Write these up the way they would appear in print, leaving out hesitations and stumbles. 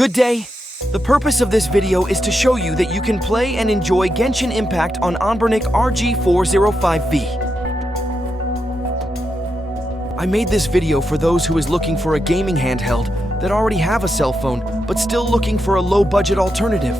Good day! The purpose of this video is to show you that you can play and enjoy Genshin Impact on Anbernic RG405v. I made this video for those who is looking for a gaming handheld that already have a cell phone but still looking for a low-budget alternative.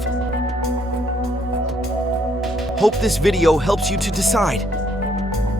Hope this video helps you to decide.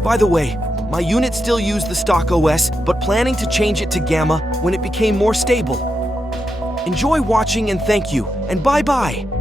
By the way, my unit still used the stock OS but planning to change it to Gamma when it became more stable. Enjoy watching and thank you, and bye-bye!